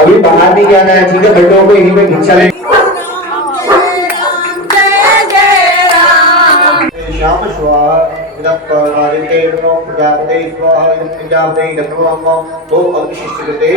अभी बाहर नहीं जाना है, ठीक है? बच्चों को यहीं पे भिक्षा ले। श्याम स्वाहा इदं नारिकेलो प्रजापते स्वाहा इदं प्रजापते नमो नमो अग्निशिष्टकृते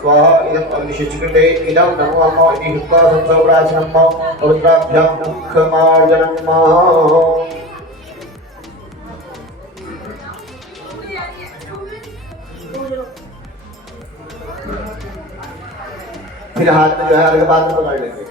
स्वाहा इदं अग्निशिष्टकृते इदं नमो नमो इति हुक्त्वा संप्राचनं पवित्राभ्यां मुखमार्जनं फिर हाथ में जो है अर्घ पात्र पकड़ लेंगे।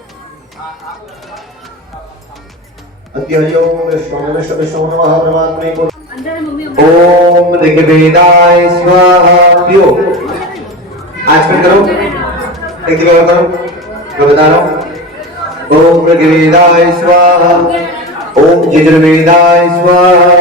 अत्यहरिओम विष्णु नमः परमात्मे को ओम ऋग्वेदाय स्वाहा। पियो आज फिर करो, एक बार करो, मैं बता रहा हूँ। ओम ऋग्वेदाय स्वाहा, ओम यजुर्वेदाय स्वाहा,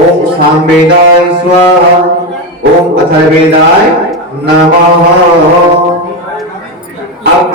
ओम सामवेदाय स्वाहा, ओम अथर्ववेदाय नमः। अब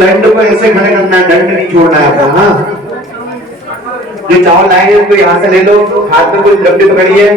दंड को ऐसे खड़े करना है, दंड नहीं छोड़ना है आपको। हाँ, जो चावल लाएंगे उसको यहाँ से ले लो, हाथ में कोई द्रव्य पकड़िए,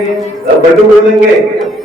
बटू बोलेंगे,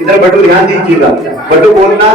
इधर बटू ध्यान दीजिएगा। बटू बोलना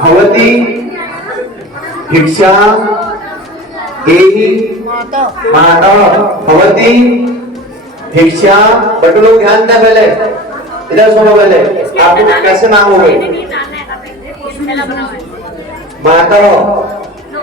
भवती भिक्षा देहि माता, भवती भिक्षा। बटू लोग ध्यान दें, पहले इधर सुनो। पहले आपको कैसे नाम हो गए? माता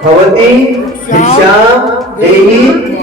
भवती भिक्षा देहि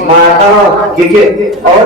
माता, देखिए। और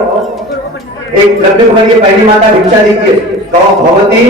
एक द्रव्य पकड़िए, पहली माता भिक्षा दीजिए, तो भवती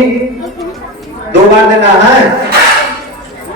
दो बार देना है,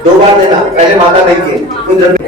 दो बार देना, पहले माता देखिए तो द्रव्य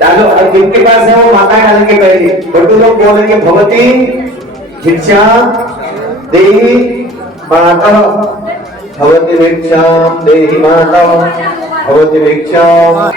डालो। और जिनके पास है वो माता डालेंगे पहले। बटू लोग बोलेंगे भवती भिक्षा देहि माता, भवती भिक्षां देहि माता, भवती भिक्षां।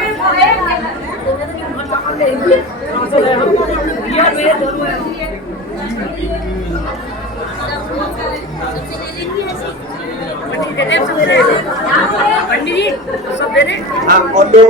और लोग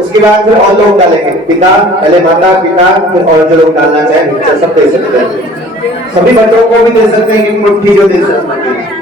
उसके बाद फिर और लोग डालेंगे, पिता पहले माता, पिता फिर और जो लोग डालना चाहे भिक्षा सब दे सकते हैं। सभी बच्चों को भी दे सकते हैं कि मुट्ठी जो दे सकते हैं।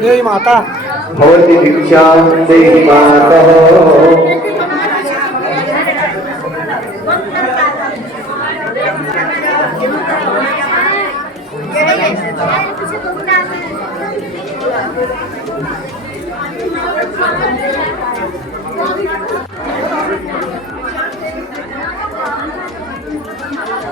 देहि माता भवती भिक्षां देहि माता।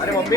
अरे मम्मी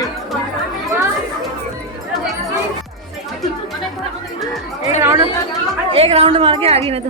एक राउंड मार के आ गई मैं तो।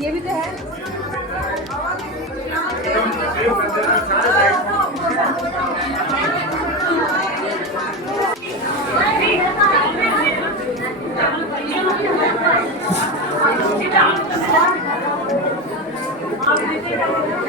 ये भी तो है।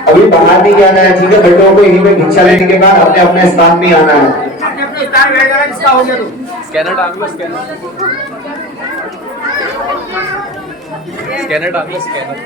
अभी बाहर नहीं जाना है, ठीक है? बच्चों को यहीं पे भिक्षा लेने के बाद अपने अपने स्थान में आना है। स्कैनर डाल लो, स्कैनर डाल लो, स्कैनर।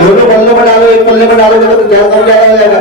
दोनों पल्ले पर डालो, एक पल्ले पर डालोगे तो ज्यादा हो जाएगा।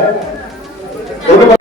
दोनों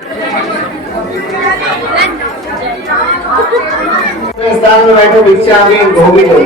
स्थान में बैठो, भिक्षा आगे होगी तो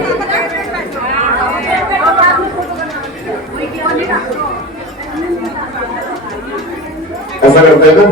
ऐसा करते हैं ना।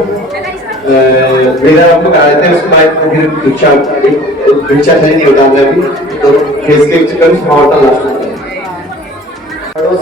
मेरा आपको कहा जाता है उसके बाद फिर भिक्षा खाली नहीं होता है अभी तो फेस के चक्कर समावता लास्ट में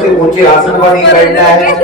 से ऊंचे आसन पर नहीं बैठना है।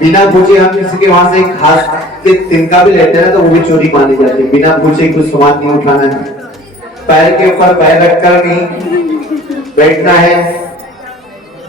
बिना पूछे हम किसी के वहां से खास के तिनका भी लेते हैं तो वो भी चोरी मानी जाती है। बिना पूछे कुछ सामान नहीं उठाना है। पैर के ऊपर पैर रखकर नहीं बैठना है।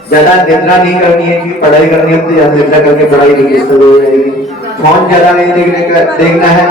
ज्यादा निद्रा नहीं करनी है क्योंकि पढ़ाई करनी है तो ज्यादा निद्रा करके पढ़ाई नहीं डिस्टर्ब हो जाएगी। फोन ज्यादा नहीं देखना है।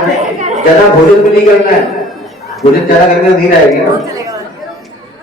ज्यादा भोजन भी नहीं करना है। भोजन ज्यादा करने से नींद आएगी ना,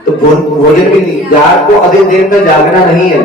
तो भोजन भी नहीं। जाग को अधिक देर तक जागना नहीं है।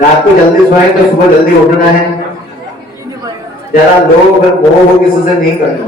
रात को जल्दी सोए तो सुबह जल्दी उठना है। जरा लोग मोह किसी से नहीं करना,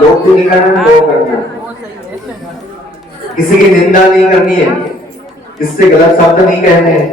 लोग को नहीं करना, मोह करना। किसी की निंदा नहीं करनी है, किससे गलत शब्द नहीं कहने हैं,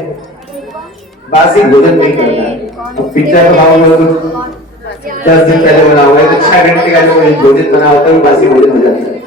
बासी भोजन नहीं करना है। अब पिक्चर बनाओगे कुछ 10 दिन पहले बनाओगे तो 6 घंटे का जो भोजन बना होता है वो बासी भोजन हो जाता है।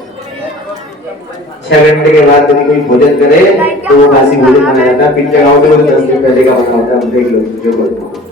6 घंटे के बाद यदि कोई भोजन करे तो वो बासी भोजन बना जाता है। पिक्चर आओगे तो 10 दिन पहले का बना होता है, देख लो जो बोलते।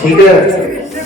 ठीक है,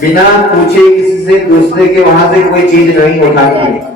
बिना पूछे किसी से दूसरे के वहां से कोई चीज नहीं उठानी है।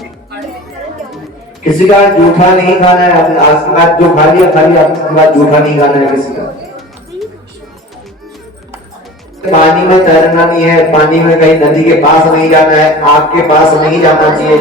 किसी का जूठा नहीं खाना है। आज के बाद जो खा लिया खा लिया, आपके बाद जूठा नहीं खाना है किसी का। पानी में तैरना नहीं है, पानी में कहीं नदी के पास नहीं जाना है, आग के पास नहीं जाना चाहिए।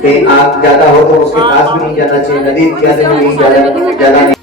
कहीं आग ज्यादा हो तो उसके पास भी नहीं जाना चाहिए, नदी ज्यादा नहीं ज्यादा नहीं।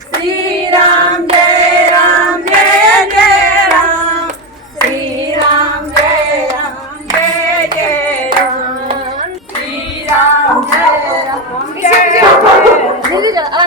श्री राम जय राम जय जय राम, श्री राम जय राम जय जय राम, श्री राम जय राम जय जय राम, श्री राम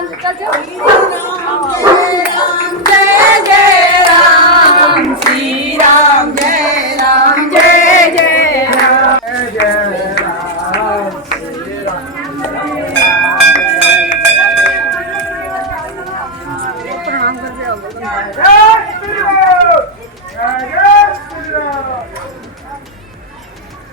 जय जय राम, श्री राम जय राम जय जय राम, जय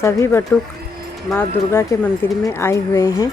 सभी बटुक माँ दुर्गा के मंदिर में आए हुए हैं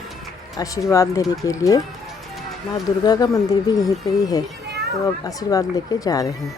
आशीर्वाद लेने के लिए। माँ दुर्गा का मंदिर भी यहीं पर ही है, तो अब आशीर्वाद लेके जा रहे हैं।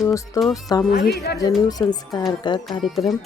दोस्तों, सामूहिक जनेऊ संस्कार का कार्यक्रम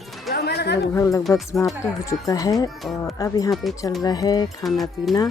लगभग समाप्त हो चुका है और अब यहाँ पे चल रहा है खाना पीना।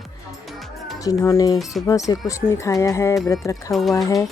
जिन्होंने सुबह से कुछ नहीं खाया है, व्रत रखा हुआ है,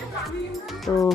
तो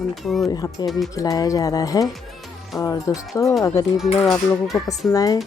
उनको यहाँ पे अभी खिलाया जा रहा है। और दोस्तों, अगर ये ब्लॉग आप लोगों को पसंद आए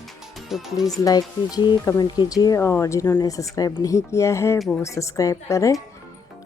तो प्लीज़ लाइक कीजिए, कमेंट कीजिए, और जिन्होंने सब्सक्राइब नहीं किया है वो सब्सक्राइब करें।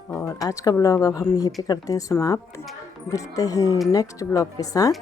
और आज का ब्लॉग अब हम यहीं पे करते हैं समाप्त। मिलते हैं नेक्स्ट ब्लॉग के साथ।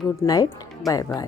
Good night, bye bye.